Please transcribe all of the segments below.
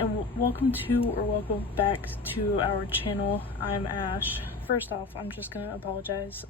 and welcome back to our channel. I'm Ash. First off, I'm just gonna apologize.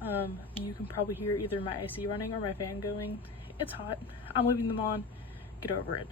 You can probably hear either my AC running or my fan going. It's hot. I'm leaving them on. Get over it.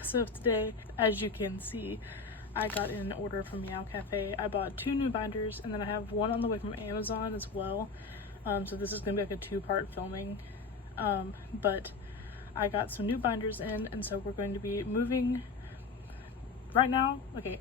So today, as you can see, I got an order from Meow Cafe. I bought 2 new binders, and then I have one on the way from Amazon as well. So this is gonna be like a 2-part filming. But I got some new binders in, and so we're going to be moving right now. Okay,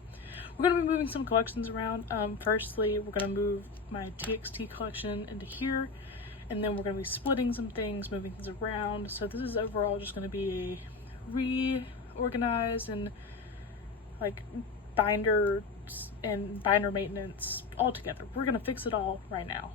we're going to be moving some collections around. Firstly, we're going to move my TXT collection into here, and then we're going to be splitting some things, moving things around. So this is overall just going to be a reorganized and like binder maintenance all together. We're going to fix it all right now.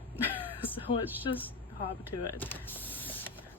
So let's just hop to it.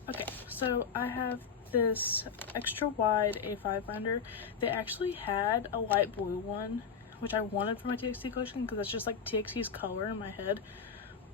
Okay, so I have this extra wide A5 binder. They actually had a light blue one, which I wanted for my TXT collection because that's just like TXT's color in my head,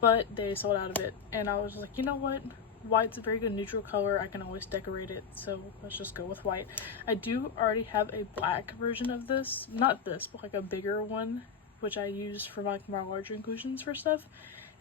but they sold out of it, and I was like, you know what? White's a very good neutral color. I can always decorate it, so let's just go with white. I do already have a black version of this. Not this, but like a bigger one, which I use for like my larger inclusions for stuff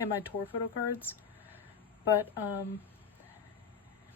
and my tour photo cards. But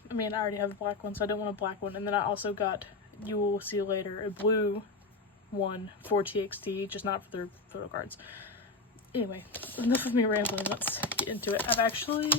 I mean, I already have a black one, so I don't want a black one. And then I also got, you will see later, a blue one for TXT, just not for their photo cards. Anyway, enough of me rambling, let's get into it. I've actually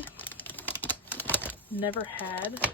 never had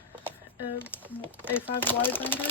a A5 wide binder,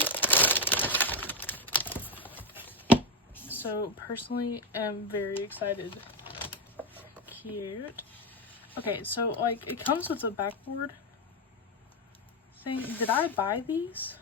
so personally I'm very excited. Cute. Okay, so like it comes with a backboard thing. Did I buy these?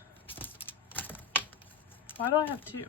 Why do I have 2?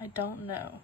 I don't know.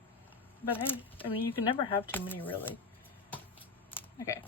But hey, I mean, you can never have too many, really. Okay,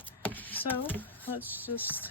so let's just...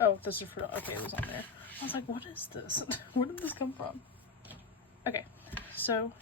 Oh, this is for... Okay, it was on there. I was like, what is this? Where did this come from? Okay, so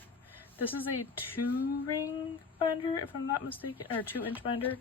this is a 2-ring binder, if I'm not mistaken, or 2-inch binder.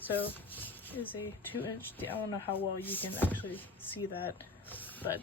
So is a 2-inch. I don't know how well you can actually see that, but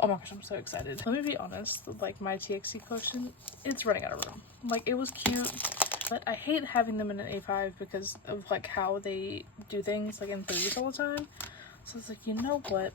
oh my gosh, I'm so excited. Let me be honest, like my TXT collection, it's running out of room. Like it was cute, but I hate having them in an A5 because of like how they do things like in 3s all the time. So it's like, you know what?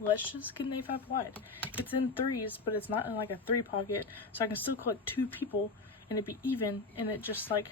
Let's just get an A5 wide. It's in 3s, but it's not in like a 3 pocket, so I can still collect 2 people and it'd be even, and it just like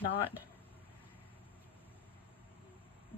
not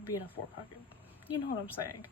be in a 4 pocket. You know what I'm saying.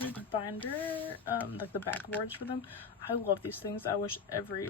Here's the binder, like the backboards for them. I love these things. I wish every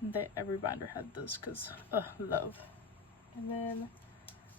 binder had this, because love. And then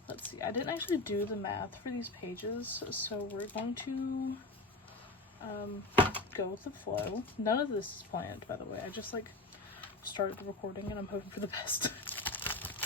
let's see, I didn't actually do the math for these pages, so we're going to go with the flow. None of this is planned, by the way. I just like started the recording and I'm hoping for the best.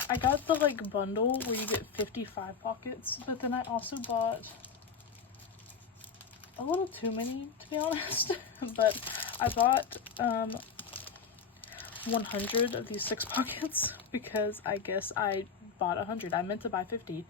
I got the like bundle where you get 55 pockets, but then I also bought a little too many, to be honest. But I bought 100 of these 6 pockets because I guess I bought 100. I meant to buy 50.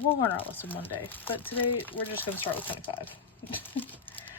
We'll learn our lesson one day, but today we're just gonna start with 25.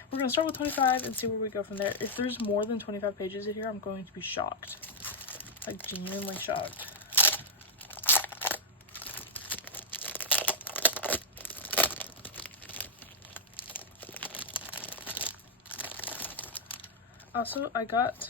We're gonna start with 25 and see where we go from there. If there's more than 25 pages in here, I'm going to be shocked. Like, genuinely shocked. Also, I got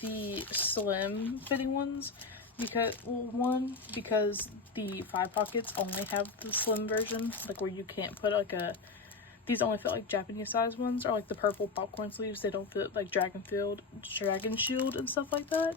the slim fitting ones because, well, one, because the 5 pockets only have the slim version, like where you can't put like a... These only fit like Japanese size ones, or like the purple popcorn sleeves. They don't fit like Dragon Shield and stuff like that.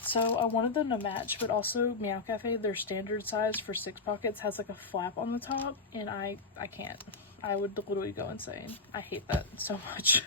So I wanted them to match, but also Meow Cafe, their standard size for 6 pockets has like a flap on the top, and I can't. I would literally go insane. I hate that so much.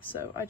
So I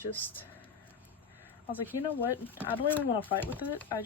was like, you know what? I don't even want to fight with it. I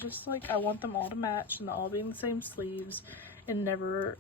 want them all to match and all be in the same sleeves and never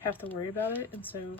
have to worry about it. And so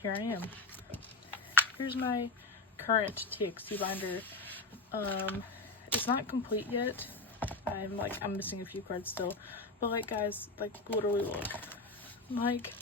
here I am. Here's my current TXT binder. It's not complete yet. I'm missing a few cards still. But like, guys, like, literally look. Like,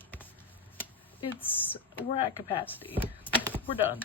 we're at capacity. We're done.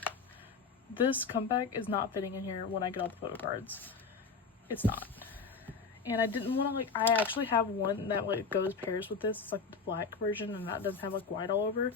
This comeback is not fitting in here when I get all the photo cards. It's not. And I didn't want to, like, I actually have one that, like, goes pairs with this. It's, like, the black version, and that doesn't have, like, white all over.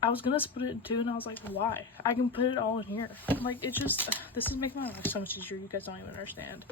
I was gonna split it in two, and I was like, why? I can put it all in here. Like, it just, this is making my life so much easier. You guys don't even understand.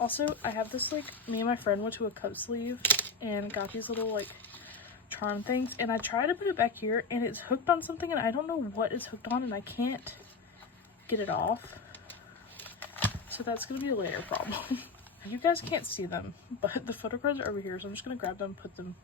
Also, I have this, like, me and my friend went to a cup sleeve and got these little, like, charm things, and I tried to put it back here, and it's hooked on something, and I don't know what it's hooked on, and I can't get it off. So that's gonna be a later problem. You guys can't see them, but the photo cards are over here, so I'm just gonna grab them, put them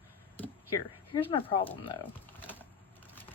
here. Here's my problem, though,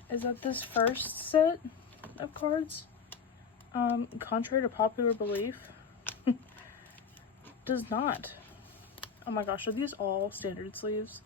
is that this first set of cards, contrary to popular belief, does not. Oh my gosh, are these all standard sleeves?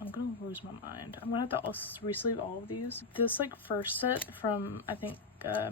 I'm gonna lose my mind. I'm gonna have to re-sleeve all of these. This, like, first set from, I think,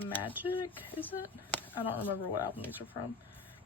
Magic, is it? I don't remember what album these are from.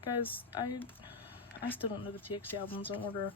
Guys, I still don't know the TXT albums in order.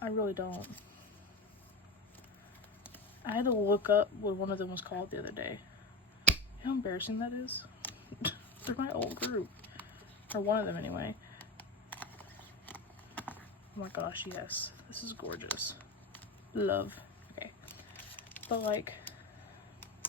I really don't. I had to look up what one of them was called the other day. You know how embarrassing that is? They're my old group. Or one of them, anyway. Oh my gosh, yes. This is gorgeous. Love. Okay. But, like,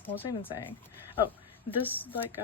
what was I even saying? Oh, this, like,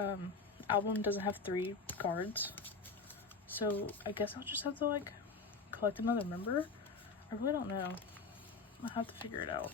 album doesn't have 3 cards. So, I guess I'll just have to, like, collect another member? I really don't know. I'll have to figure it out.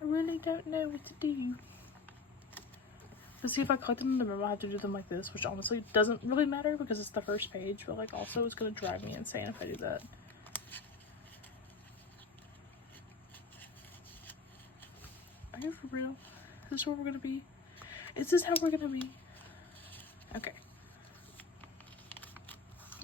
I really don't know what to do. Let's see, if I collect them in the room, I'll have to do them like this, which honestly doesn't really matter because it's the first page, but, like, also it's gonna drive me insane if I do that. Are you for real? Is this where we're gonna be? Is this how we're gonna be? Okay.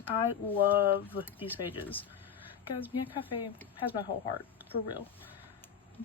I love these pages. Guys, Mia Cafe has my whole heart, for real.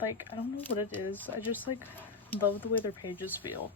Like, I don't know what it is. I just, like, love the way their pages feel.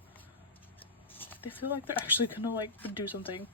They feel like they're actually gonna, like, do something,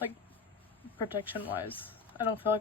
like, protection-wise. I don't feel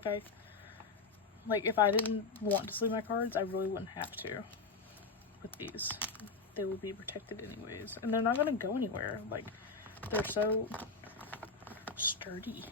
like if I didn't want to sleeve my cards, I really wouldn't have to. With these, they will be protected anyways, and they're not gonna go anywhere. Like, they're so sturdy.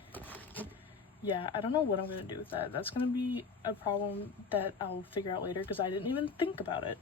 Yeah, I don't know what I'm gonna do with that. That's gonna be a problem that I'll figure out later because I didn't even think about it.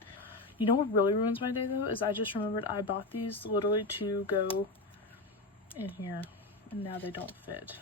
You know what really ruins my day, though, is I just remembered I bought these literally to go in here, and now they don't fit.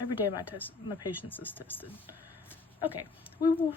Every day my patience is tested. Okay, we will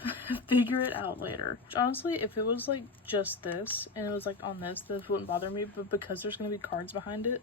figure it out later. Honestly, if it was, like, just this, and it was, like, on this wouldn't bother me, but because there's gonna be cards behind it,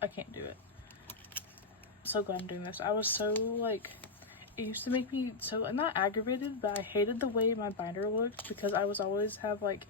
I can't do it. I'm so glad I'm doing this. I was so, like, it used to make me so, not aggravated, but I hated the way my binder looked because I was always have, like,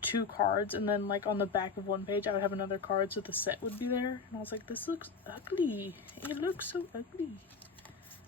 2 cards, and then, like, on the back of one page I would have another card, so the set would be there, and I was like, this looks ugly. It looks so ugly.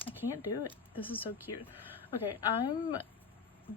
I can't do it. This is so cute. Okay, I'm,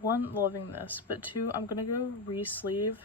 1, loving this, but 2, I'm gonna go re-sleeve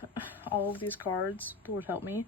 all of these cards, Lord help me,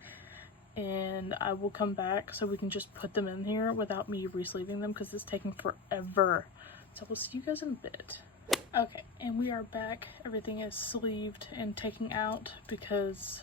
and I will come back so we can just put them in here without me re-sleeving them because it's taking forever. So we'll see you guys in a bit. Okay, and we are back. Everything is sleeved and taken out because,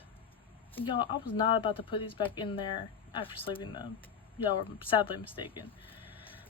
y'all, I was not about to put these back in there after sleeving them. Y'all were sadly mistaken.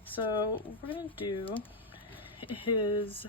So what we're gonna do is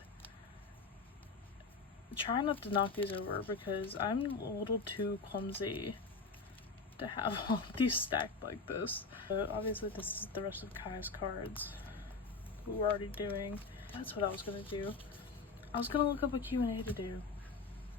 try not to knock these over because I'm a little too clumsy to have all these stacked like this. So obviously this is the rest of Kai's cards we were already doing. That's what I was gonna do. I was gonna look up a Q&A to do.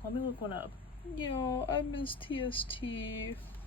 Let me look one up. Yo, I miss TST.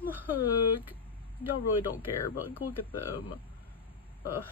Look. Y'all really don't care, but, like, look at them. Ugh,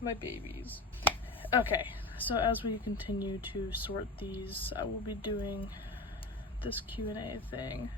my babies. Okay, so as we continue to sort these, I will be doing this Q&A thing.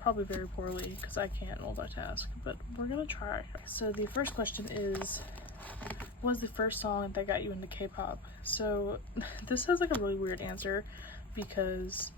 Probably very poorly because I can't multitask, but we're gonna try. So the first question is, what was the first song that got you into K-pop? So this has, like, a really weird answer. because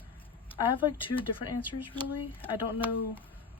I have like two different answers really. I don't know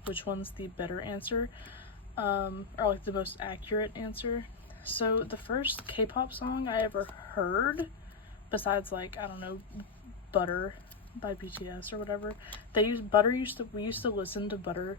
which one's the better answer, or like the most accurate answer. So the first K-pop song I ever heard, besides like, I don't know, Butter by BTS or whatever, we used to listen to Butter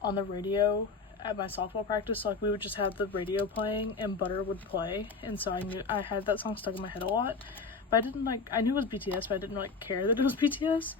on the radio at my softball practice. So like we would just have the radio playing and Butter would play, and so I had that song stuck in my head a lot. But I knew it was BTS, but I didn't like care that it was BTS.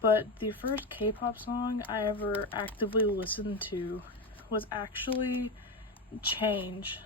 But the first K-pop song I ever actively listened to was actually Change.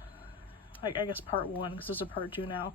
Like, I guess part 1, because there's a part 2 now.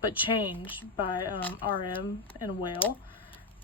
But Change by RM and Whale.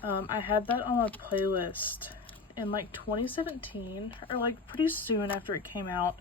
I had that on my playlist in like 2017, or like pretty soon after it came out.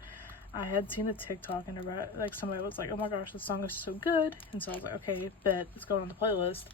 I had seen a TikTok and about, like, somebody was like, oh my gosh, this song is so good. And so I was like, okay, bet, it's going on the playlist.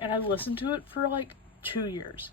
And I listened to it for like 2 years.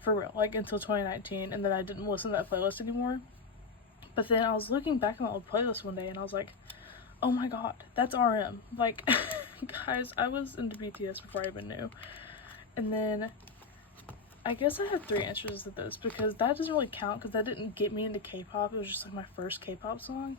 For real, like until 2019, and then I didn't listen to that playlist anymore. But then I was looking back at my old playlist one day and I was like, oh my god, that's RM. Like, guys, I was into BTS before I even knew. And then I guess I have 3 answers to this, because that doesn't really count because that didn't get me into K-pop. It was just like my first K-pop song.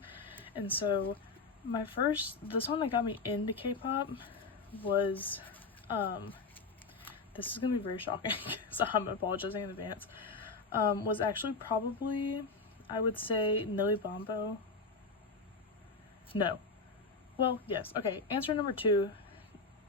And so the song that got me into K-pop was, this is gonna be very shocking, so I'm apologizing in advance, was actually probably, I would say, Nilly Bombo. No. Well, yes. Okay, answer number 2,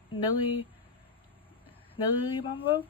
Nilly Bombo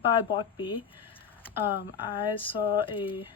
by Block B. I saw a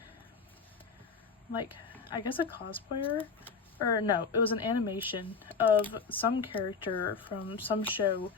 cosplayer, or no, it was an animation of some character from some show,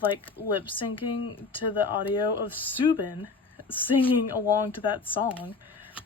like, lip syncing to the audio of Subin singing along to that song,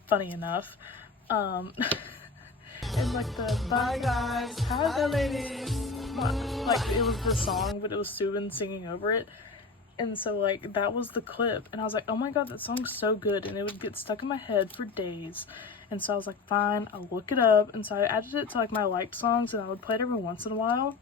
funny enough. And like the bye guys, hi the ladies, like it was the song, but it was Subin singing over it. And so like that was the clip, and I was like, oh my god, that song's so good, and it would get stuck in my head for days. And so I was like, fine, I'll look it up. And so I added it to like my liked songs, and I would play it every once in a while.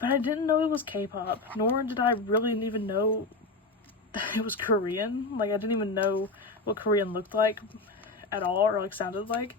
But I didn't know it was K-pop, nor did I really even know that it was Korean. Like, I didn't even know what Korean looked like at all, or like sounded like.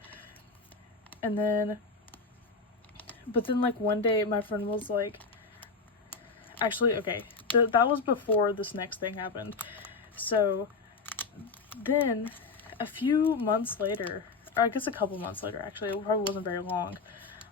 And then, but then like one day my friend was like, actually, okay, that was before this next thing happened. So then a few months later, or I guess a couple months later, actually, it probably wasn't very long,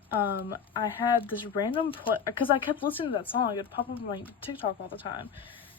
I had this random because I kept listening to that song, it'd pop up on my TikTok all the time.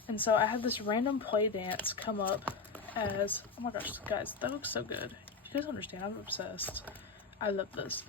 And so I had this random play dance come up as, oh my gosh, guys, that looks so good. You guys understand, I'm obsessed. I love this.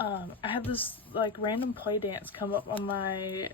I had this like random play dance come up on my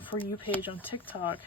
For You page on TikTok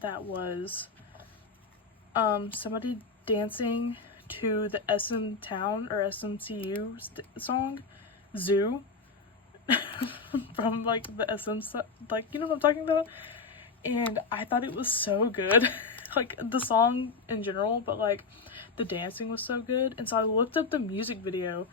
that was somebody dancing to the SM Town or SMCU song Zoo from like the SM, like, you know what I'm talking about. And I thought it was so good. Like the song in general, but like the dancing was so good. And so I looked up the music video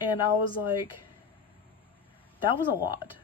and I was like, that was a lot.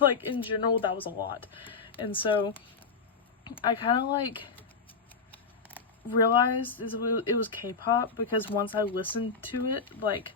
Like in general, that was a lot. And so I kind of like realized it was K-pop, because once I listened to it, like,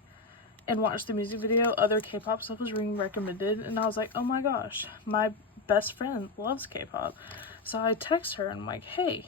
and watched the music video, other K-pop stuff was being recommended, and I was like, oh my gosh, my best friend loves K-pop. So I text her and I'm like, hey,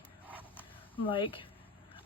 I'm like,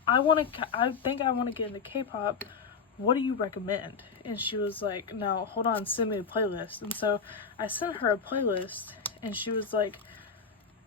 I think I want to get into K-pop. What do you recommend? And she was like, no, hold on, send me a playlist. And so I sent her a playlist, and she was like,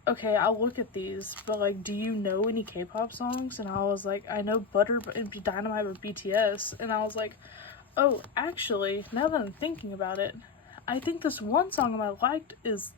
okay, I'll look at these, but like, do you know any K-pop songs? And I was like, I know Butter and Dynamite or BTS. And I was like, oh, actually, now that I'm thinking about it, I think this one song I liked is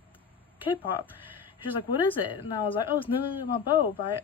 K-pop. She was like, what is it? And I was like, oh, it's Nilly Bombo by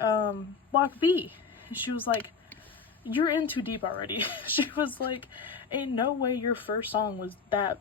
Block B. And she was like, you're in too deep already. She was like, ain't no way your first song was that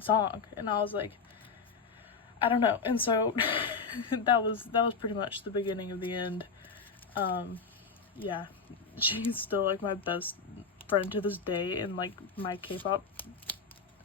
song. And I was like, I don't know. And so that was pretty much the beginning of the end. Yeah, she's still like my best friend to this day, and like my K-pop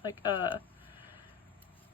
like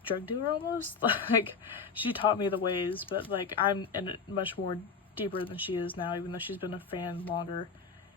drug dealer almost. Like, she taught me the ways, but like I'm in it much more deeper than she is now, even though she's been a fan longer,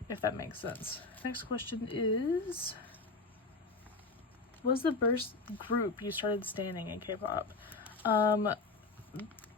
if that makes sense. Next question is, was the first group you started standing in K-pop?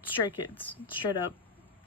Stray Kids, straight up.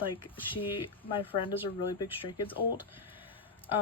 Like, my friend is a really big Stray Kids old.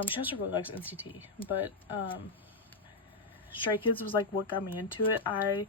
She also really likes NCT, but Stray Kids was like what got me into it. I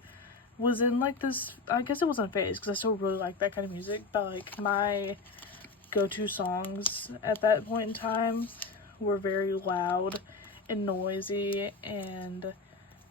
was in like this, I guess it wasn't a phase because I still really like that kind of music, but like my go-to songs at that point in time were very loud and noisy and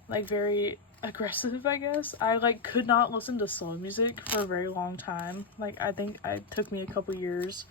like very aggressive, I guess. I like could not listen to slow music for a very long time. Like, I think it took me a couple years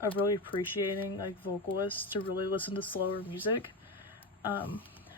of really appreciating like vocalists to really listen to slower music.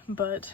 But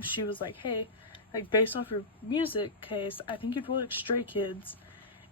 she was like, hey, like based off your music case, I think you'd really like Stray Kids.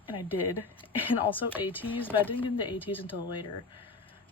And I did. And also ATs, but I didn't get into ATs until later.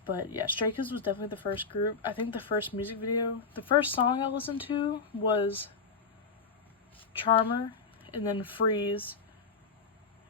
But yeah, Stray Kids was definitely the first group. I think the first music video, the first song I listened to was Charmer, and then Freeze,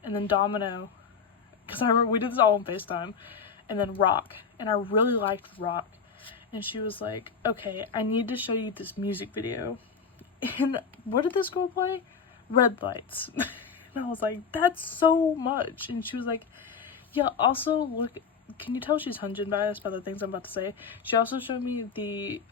and then Domino, because I remember we did this all on FaceTime, and then Rock, and I really liked Rock. And she was like, okay, I need to show you this music video. And what did this girl play? Red Lights. And I was like, that's so much. And she was like, yeah, also look, can you tell she's Hyunjin biased by the things I'm about to say? She also showed me the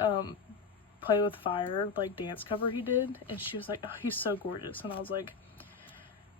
Play With Fire like dance cover he did, and she was like, oh, he's so gorgeous. And I was like,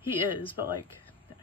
he is, but like,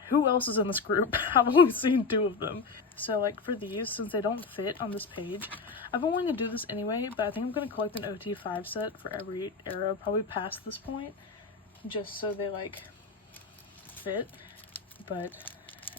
who else is in this group? I've only seen 2 of them. So like for these, since they don't fit on this page, I've been wanting to do this anyway, but I think I'm going to collect an OT5 set for every era, probably past this point, just so they like fit. But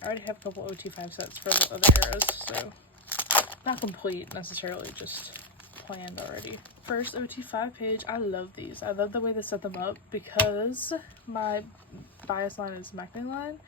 I already have a couple OT5 sets for the other eras, so not complete necessarily, just planned already. First OT5 page, I love these. I love the way they set them up because my bias line is MACD line,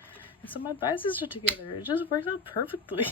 and so my biases are together. It just works out perfectly.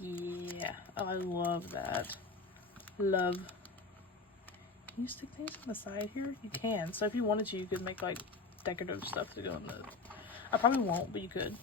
Yeah, oh, I love that. Love. Can you stick things on the side here? You can. So if you wanted to, you could make like decorative stuff to go in the. I probably won't, but you could.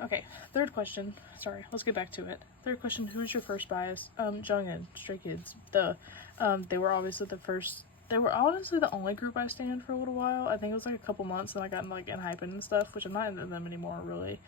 Okay, third question. Sorry, let's get back to it. Third question, who's your first bias? Jungin, Stray Kids. They were obviously the first. They were honestly the only group I stand for a little while. I think it was like a couple months, and I got like in hyping and stuff, which I'm not into them anymore, really.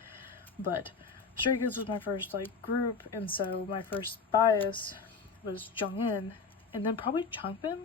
But Stray Kids was my first like group, and so my first bias was Jungin, and then probably Changbin,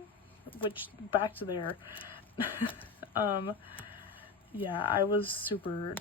which back to there. Yeah, I was super.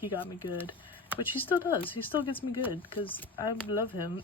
He got me good, which he still does. He still gets me good because I love him.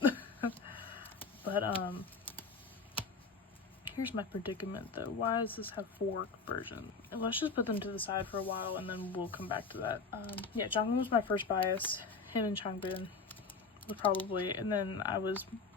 But here's my predicament though. Why does this have 4 versions? Let's just put them to the side for a while and then we'll come back to that. Yeah, Jonghyun was my first bias. Him and Changbin was probably, and then I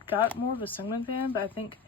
got more of a Seungmin fan, but I think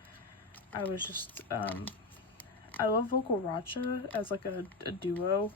I was just I love Vocal Racha as like a duo.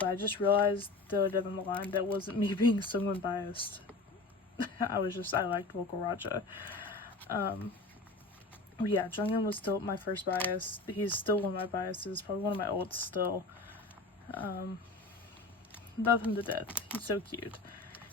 But I just realized the other day down the line that wasn't me being Seungmin biased. I liked Vocal Racha. Yeah, Junghyun was still my first bias. He's still one of my biases, probably one of my olds still. Love him to death. He's so cute.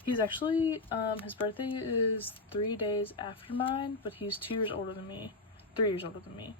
He's actually, his birthday is 3 days after mine, but he's 2 years older than me. 3 years older than me.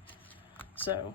So,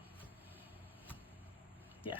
yeah.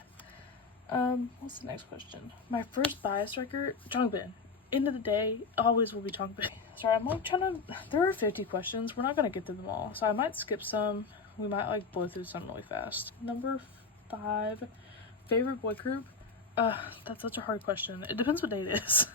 What's the next question? My first bias record, Changbin. End of the day, always will be Changbin. Sorry, I'm like trying to, there are 50 questions. We're not going to get through them all. So I might skip some. We might like blow through some really fast. Number 5, favorite boy group? That's such a hard question. It depends what day it is.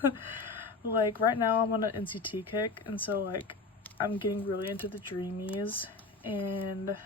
Like right now I'm on an NCT kick, and so like I'm getting really into the Dreamies, and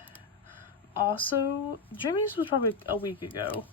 also Dreamies was probably a week ago.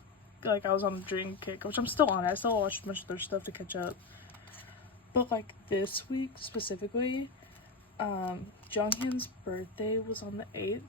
Like I was on a dream kick, which I'm still on. I still watched a bunch of their stuff to catch up. But like this week specifically, Jonghyun's birthday was on the 8th,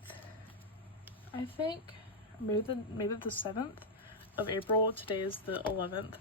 I think. Maybe the 7th of April. Today is the 11th.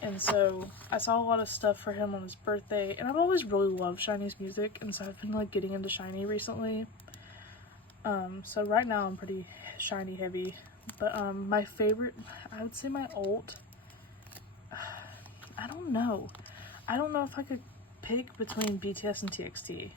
And so I saw a lot of stuff for him on his birthday, and I've always really loved SHINee's music, and so I've been like getting into SHINee recently. So right now I'm pretty SHINee heavy. But my favorite, I would say my alt, I don't know. I don't know if I could pick between BTS and TXT.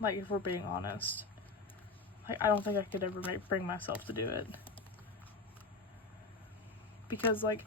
Like, if we're being honest. Like, I don't think I could ever bring myself to do it. Because, like,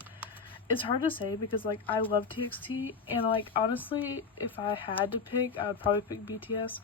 it's hard to say because, like, I love TXT. And, like, honestly, if I had to pick, I would probably pick BTS.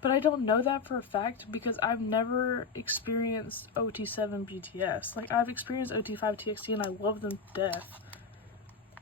But I don't know that for a fact because I've never experienced OT7 BTS. Like, I've experienced OT5 TXT and I love them to death.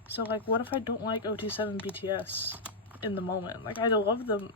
So, like, what if I don't like OT7 BTS in the moment? Like, I love them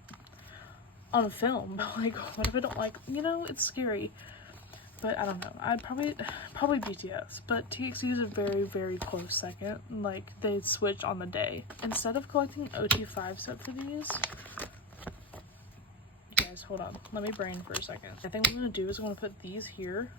on film, but, like, what if I don't like, you know, it's scary. But I don't know. I'd probably BTS. But TXT is a very, very close second. Like, they switch on the day. Instead of collecting OT5 set for these... Guys, hold on. Let me brain for a second. I think what I'm going to do is I'm going to put these here.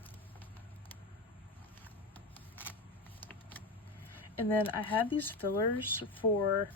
And then I had these fillers for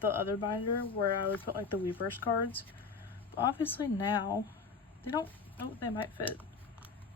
the other binder where I would put like the Weverse cards. But obviously now, they don't, oh, they might fit.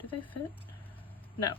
Do they fit? No.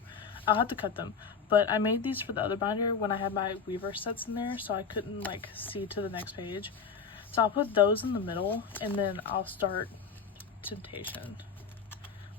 I'll have to cut them. But I made these for the other binder when I had my Weverse sets in there, so I couldn't like see to the next page. So I'll put those in the middle and then I'll start Temptation.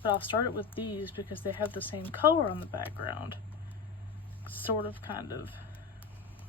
But I'll start it with these because they have the same color on the background. Sort of, kind of.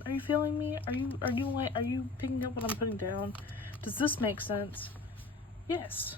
Are you feeling me? Are you picking up what I'm putting down? Does this make sense? Yes.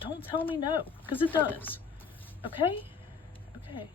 Don't tell me no, because it does. Okay? Okay.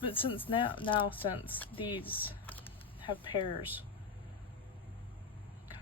But since since these have pairs,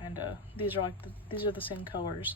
kinda, these are the same colors,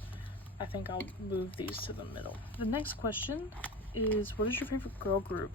I think I'll move these to the middle. The next question is, what is your favorite girl group?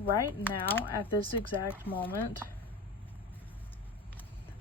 Right now, at this exact moment,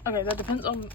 okay, that depends on,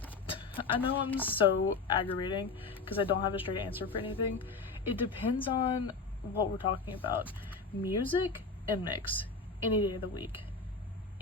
I know I'm so aggravating because I don't have a straight answer for anything. It depends on what we're talking about. Music and mix, any day of the week,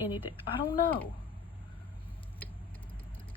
any day. I don't know.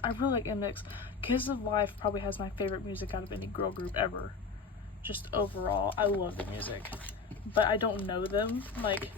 I really like MX. Kiss of Life probably has my favorite music out of any girl group ever. Just overall, I love the music. But I don't know them. Like,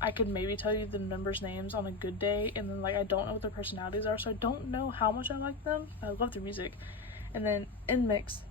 I could maybe tell you the members' names on a good day, and then, like, I don't know what their personalities are, so I don't know how much I like them. I love their music. And then NMIX,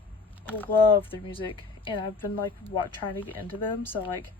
love their music, and I've been, like, trying to get into them, so, like,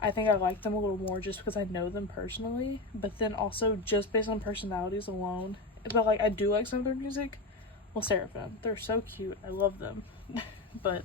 I think I like them a little more just because I know them personally, but then also just based on personalities alone. But, like, I do like some of their music. Well, Seraphim, they're so cute. I love them. But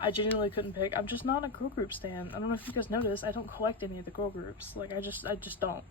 I genuinely couldn't pick. I'm just not a girl group stan. I don't know if you guys noticed. I don't collect any of the girl groups. Like, I just don't.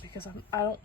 Because I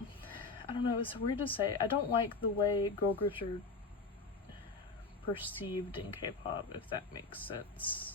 don't know. It's weird to say. I don't like the way girl groups are perceived in K-pop, if that makes sense.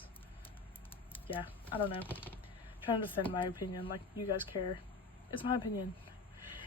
Yeah, I don't know. I'm trying to defend my opinion like you guys care. It's my opinion.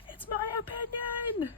It's my opinion!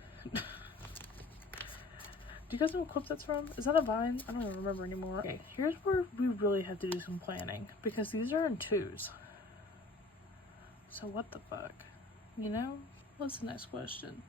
Do you guys know what clip that's from? Is that a Vine? I don't even remember anymore. Okay, here's where we really have to do some planning, because these are in twos. So what the fuck? You know? What's the next question?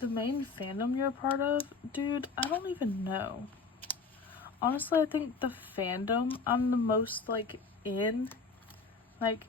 The main fandom you're a part of? Dude, I don't even know. Honestly, I think the fandom I'm the most, like, in, like,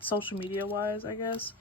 social media wise, I guess.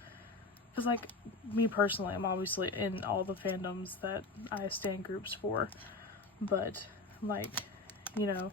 Because, like, me personally, I'm obviously in all the fandoms that I stand groups for. But, like, you know,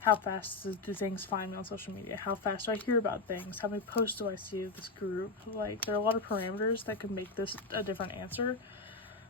how fast do things find me on social media? How fast do I hear about things? How many posts do I see of this group? Like, there are a lot of parameters that could make this a different answer.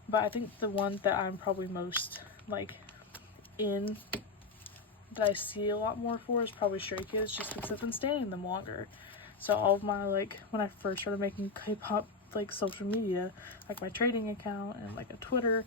But I think the one that I'm probably most, like, in, that I see a lot more for is probably Stray Kids, just because I've been standing them longer. So all of my, like, when I first started making K-pop, like, social media, like my trading account and, like, a Twitter,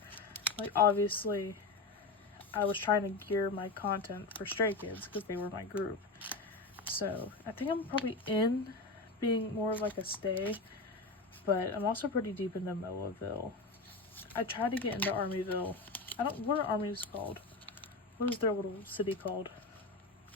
like, obviously I was trying to gear my content for Stray Kids because they were my group. So I think I'm probably in being more of, like, a stay, but I'm also pretty deep into Moaville. I tried to get into Armyville. What are armies called? What is their little city called?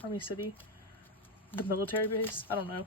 Army City? The military base? I don't know.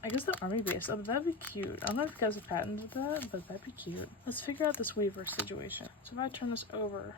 I guess the army base. Oh, that'd be cute. I don't know if you guys have patented that, but that'd be cute. Let's figure out this Weaver situation. So if I turn this over,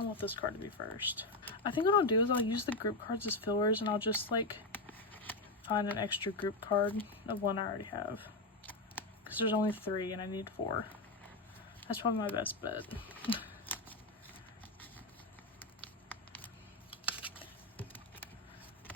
I want this card to be first. I think what I'll do is I'll use the group cards as fillers, and I'll just like find an extra group card of one I already have. Because there's only 3 and I need 4. That's probably my best bet.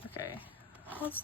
Okay. Let's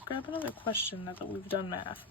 grab another question now that we've done math.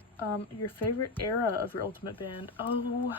Your favorite era of your ultimate band? Oh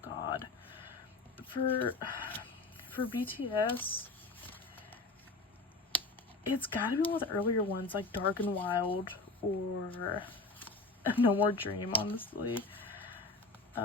god. For BTS, it's gotta be one of the earlier ones, like Dark and Wild or No More Dream, honestly.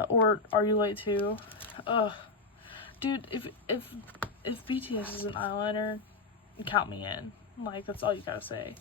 Or Are You Late Too? Ugh. Dude, if BTS is an eyeliner, count me in. Like, that's all you gotta say.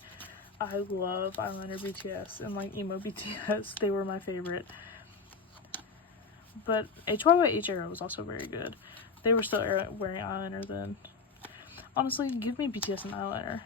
I love eyeliner BTS and like emo BTS. They were my favorite. But HYH era was also very good. They were still wearing eyeliner then. Honestly, give me BTS and eyeliner.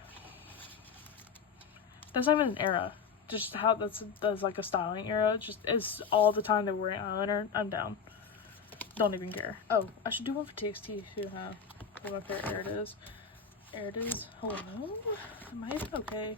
That's not even an era. Just how that's like a styling era. Just it's all the time they're wearing eyeliner. I'm down. Don't even care. Oh, I should do one for TXT too, huh? What my favorite era it is. There it is. Hello? Am I even okay?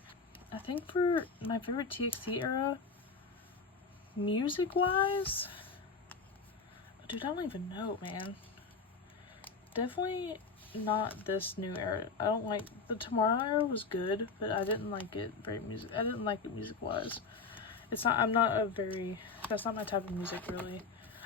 I think for my favorite TXT era, music-wise, dude, I don't even know, man. Definitely not this new era. I don't like the Tomorrow era was good, but I didn't like it I didn't like it music-wise. It's not. I'm not a very. That's not my type of music, really.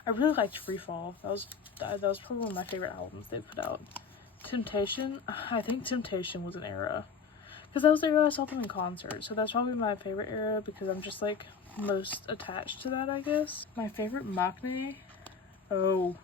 I really liked Free Fall. That was probably one of my favorite albums they put out. Temptation. I think Temptation was an era. Because that was the era I saw them in concert. So that's probably my favorite era because I'm just like most attached to that, I guess. My favorite maknae. Oh.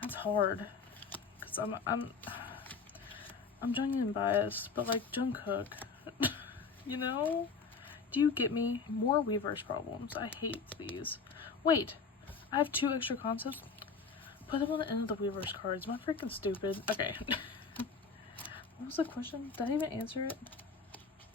That's hard. Because I'm Jungkook biased, but like Jungkook. You know? Do you get me? More Weverse problems. I hate these. Wait. I have 2 extra concepts. Put them on the end of the Weverse cards. Am I freaking stupid? Okay. What was the question? Did I even answer it?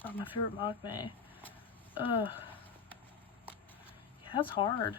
Oh, my favorite maknae. Ugh. Yeah, that's hard.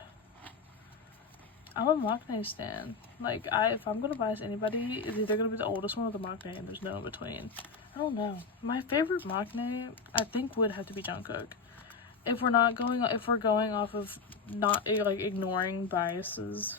I'm a maknae stan. Like, if I'm gonna bias anybody, it's either gonna be the oldest one or the maknae, and there's no in between. I don't know. My favorite maknae, I think, would have to be Jungkook. If we're going off of not like ignoring biases,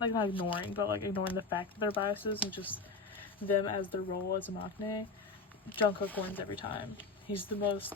like not ignoring, but like ignoring the fact that they're biases and just them as their role as a maknae, Jungkook wins every time. He's the most.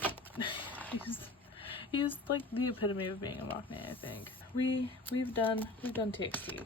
he's like the epitome of being a maknae. I think we've done TXT.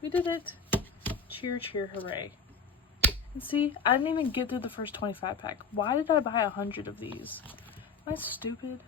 We did it. Cheer, cheer, hooray! And see, I didn't even get through the first 25 pack. Why did I buy 100 of these? Am I stupid?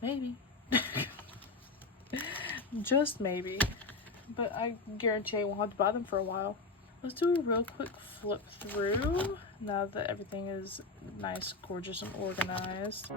Maybe. Just maybe. But I guarantee I won't have to buy them for a while. Let's do a real quick flip through now that everything is nice, gorgeous, and organized.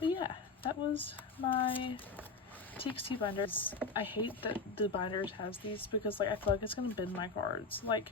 But yeah, that was my TXT binders. I hate that the binders has these because like I feel like it's gonna bend my cards. Like,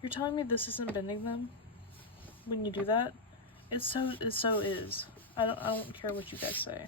you're telling me this isn't bending them when you do that? It so is. I don't care what you guys say.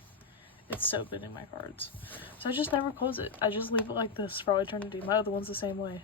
It's so bending my cards. So I just never close it. I just leave it like this for all eternity. My other one's the same way.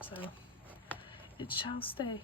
So it shall stay.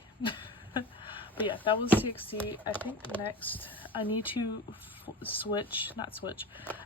But yeah, that was TXT. I think next I need to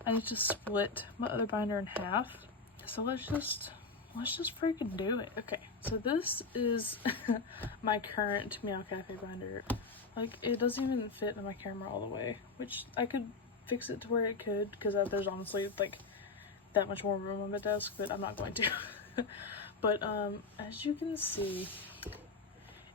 I need to split my other binder in half. So let's just freaking do it. Okay, so this is my current Meow Cafe binder. Like, it doesn't even fit in my camera all the way, which I could fix it to where it could, because there's honestly like that much more room on my desk, but I'm not going to. But as you can see,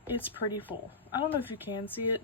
it's pretty full. I don't know if you can see it.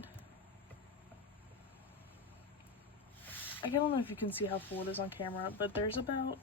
I don't know if you can see how full it is on camera, but there's about,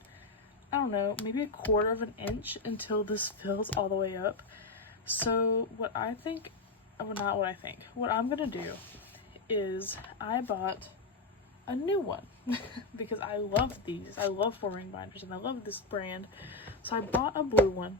I don't know, maybe 1/4 of an inch until this fills all the way up. So what I'm gonna do is I bought a new one because I love these. I love 4-ring binders and I love this brand. So I bought a blue one,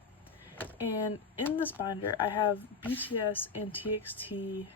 and in this binder I have BTS and TXT,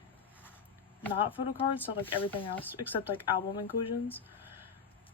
not photo cards, so like everything else except like album inclusions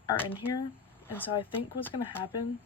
are in here. And so I think what's gonna happen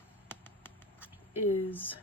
is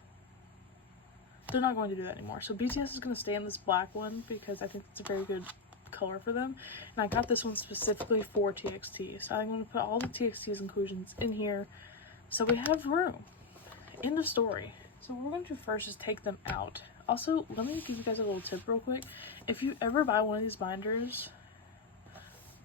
they're not going to do that anymore. So BTS is going to stay in this black one because I think it's a very good color for them. And I got this one specifically for TXT. So I'm going to put all the TXT's inclusions in here so we have room. End of story. So what we're going to do first is take them out. Also, let me give you guys a little tip real quick. If you ever buy one of these binders,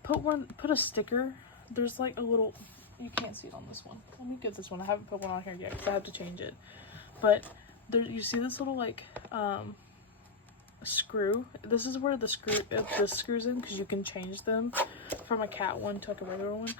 put a sticker. There's like a little, you can't see it on this one. Let me get this one. I haven't put one on here yet because I have to change it. But there, you see this little like screw. This is where the screw, this screws in, because you can change them from a cat one to like a regular one.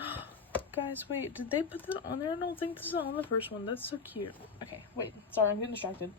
Guys, wait, did they put that on there? I don't think this is on the first one. That's so cute. Okay, wait, sorry, I'm getting distracted.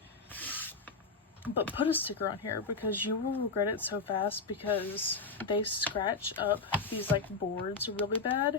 But put a sticker on here because you will regret it so fast, because they scratch up these like boards really bad.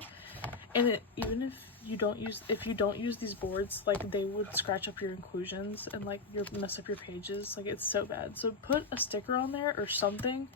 And even if you don't use these boards, like they would scratch up your inclusions and like mess up your pages. Like it's so bad. So put a sticker on there or something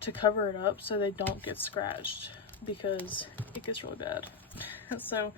to cover it up so they don't get scratched, because it gets really bad. So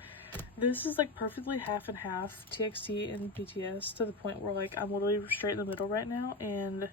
this is like perfectly half and half TXT and BTS, to the point where like I'm literally straight in the middle right now, and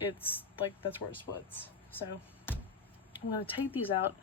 it's like that's where it splits. So I'm gonna take these out,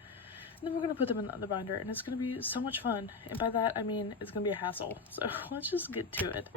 and then we're gonna put them in the other binder, and it's gonna be so much fun. And by that I mean it's gonna be a hassle. So let's just get to it.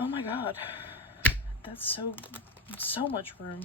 Oh my god, that's so much room.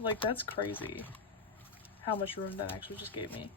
Like that's crazy how much room that actually just gave me.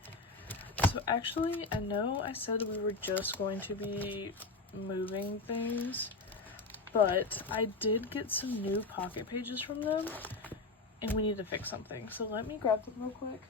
So actually, I know I said we were just going to be moving things, but I did get some new pocket pages from them, and we need to fix something. So let me grab them real quick.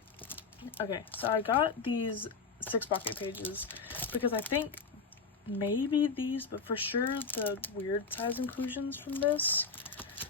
Okay, so I got these 6 pocket pages because I think maybe these, but for sure the weird size inclusions from this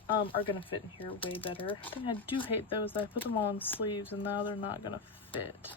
are gonna fit in here way better. I think I do hate those. I put them all on sleeves and now they're not gonna fit.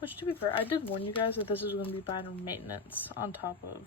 Which, to be fair, I did warn you guys that this was gonna be binder maintenance on top of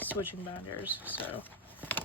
switching binders. So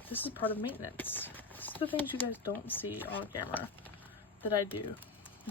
this is part of maintenance. This is the things you guys don't see on camera that I do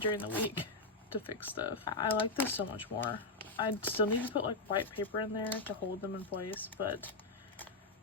during the week to fix stuff. I like this so much more. I still need to put like white paper in there to hold them in place, but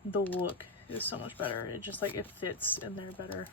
the look is so much better. It just like, it fits in there better.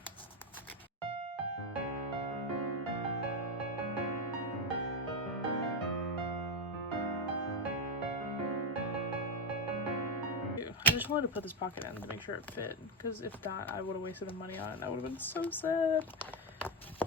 I just wanted to put this pocket in to make sure it fit, because if not, I would have wasted the money on it and I would have been so sad.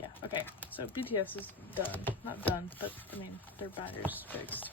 Yeah, okay, so BTS is done. Not done, but I mean, their binder's fixed.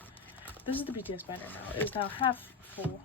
This is the BTS binder now. It is now half full.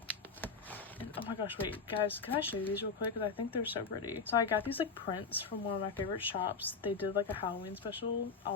And oh my gosh, wait, guys, can I show you these real quick? Because I think they're so pretty. So I got these like prints from one of my favorite shops. They did like a Halloween special. I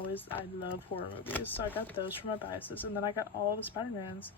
love horror movies. So I got those for my biases. And then I got all the Spider-Mans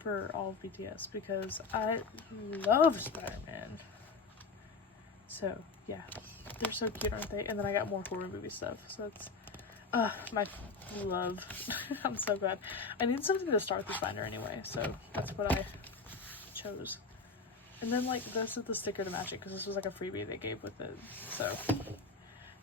for all of BTS because I love Spider-Man. So yeah, they're so cute, aren't they? And then I got more horror movie stuff. So it's my love. I'm so glad. I need something to start this binder anyway, so that's what I chose. And then like this is the sticker to match it, because this was like a freebie they gave with it. So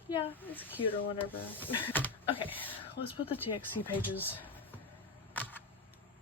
yeah, it's cute or whatever. Okay, let's put the TXT pages.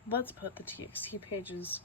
Let's put the TXT pages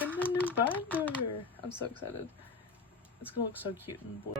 in the new binder. I'm so excited. It's gonna look so cute in blue.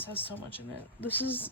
this has so much in it. This is,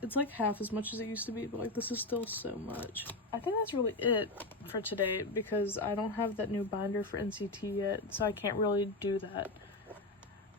it's like half as much as it used to be, but like this is still so much. I think that's really it for today because I don't have that new binder for NCT yet, so I can't really do that.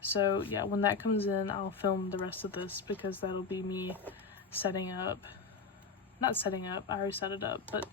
So yeah, when that comes in, I'll film the rest of this because that'll be me setting up, not setting up, I already set it up, but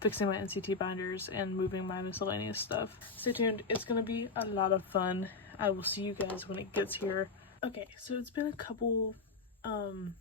fixing my NCT binders and moving my miscellaneous stuff. Stay tuned, it's gonna be a lot of fun. I will see you guys when it gets here. Okay, so it's been a couple, como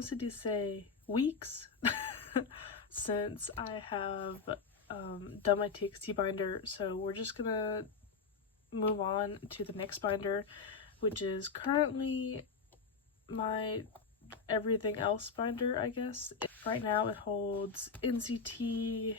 se dice, weeks since I have done my TXT binder, so we're just gonna move on to the next binder, which is currently my everything else binder, I guess. Right now it holds NCT,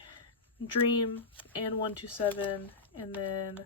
Dream, and 127, and then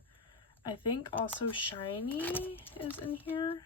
I think also Shiny is in here.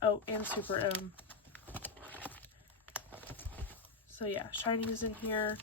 Oh, and Super M. So yeah, Shiny is in here,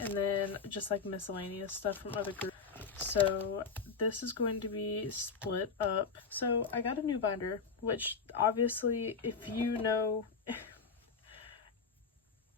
and then just like miscellaneous stuff from other groups. So this is going to be split up. So I got a new binder, which obviously if you know,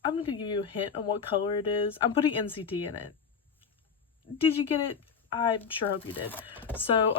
I'm gonna give you a hint on what color it is. I'm putting NCT in it. Did you get it? I sure hope you did. So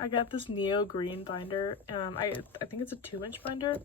I got this Neo Green binder. I think it's a 2-inch binder.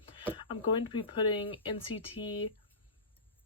I'm going to be putting NCT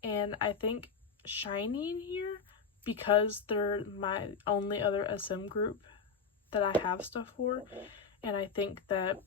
and I think Shiny in here because they're my only other SM group that I have stuff for, and I think that,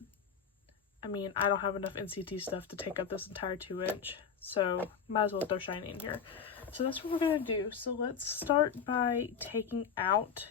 I mean, I don't have enough NCT stuff to take up this entire 2-inch, so might as well throw Shiny in here. So that's what we're gonna do. So let's start by taking out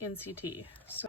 NCT. So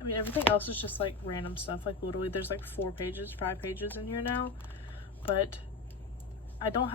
I mean, everything else is just like random stuff. Like literally there's like 4 pages, 5 pages in here now, but I don't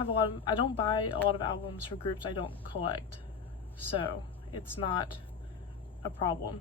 buy a lot of albums for groups I don't collect, so it's not a problem.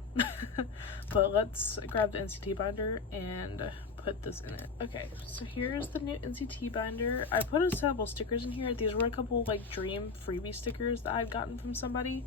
But let's grab the NCT binder and put this in it. Okay, so here's the new NCT binder. I put a sample stickers in here. These were a couple like Dream freebie stickers that I've gotten from somebody.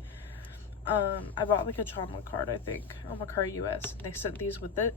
I bought like a Chonma card, I think, on Macari US. They sent these with it,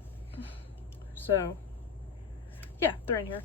so yeah, they're in here.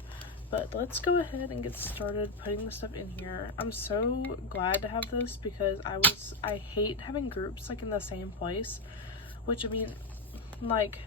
But let's go ahead and get started putting the stuff in here. I'm so glad to have this because I hate having groups like in the same place, which I mean, like,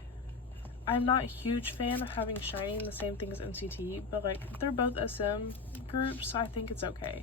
I'm not a huge fan of having Shiny in the same thing as NCT, but like they're both SM groups, so I think it's okay.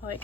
Like,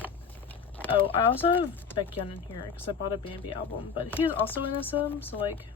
oh, I also have Baekhyun in here because I bought a Bambi album, but he's also in SM, so like,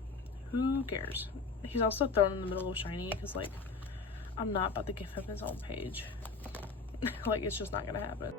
who cares? He's also thrown in the middle of Shiny because like, I'm not about to give him his own page. Like, it's just not gonna happen.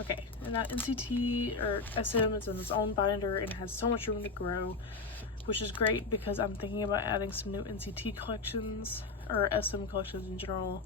Okay, and that NCT or SM is in its own binder and has so much room to grow, which is great because I'm thinking about adding some new NCT collections or SM collections in general.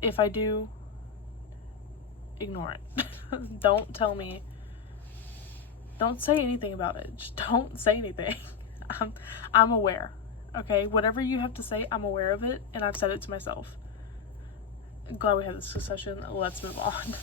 If I do, ignore it. Don't tell me. Don't say anything about it. Just don't say anything. I'm aware. Okay, whatever you have to say, I'm aware of it, and I've said it to myself. I'm glad we had this discussion. Let's move on.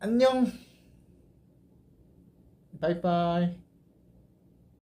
안녕. 바이바이.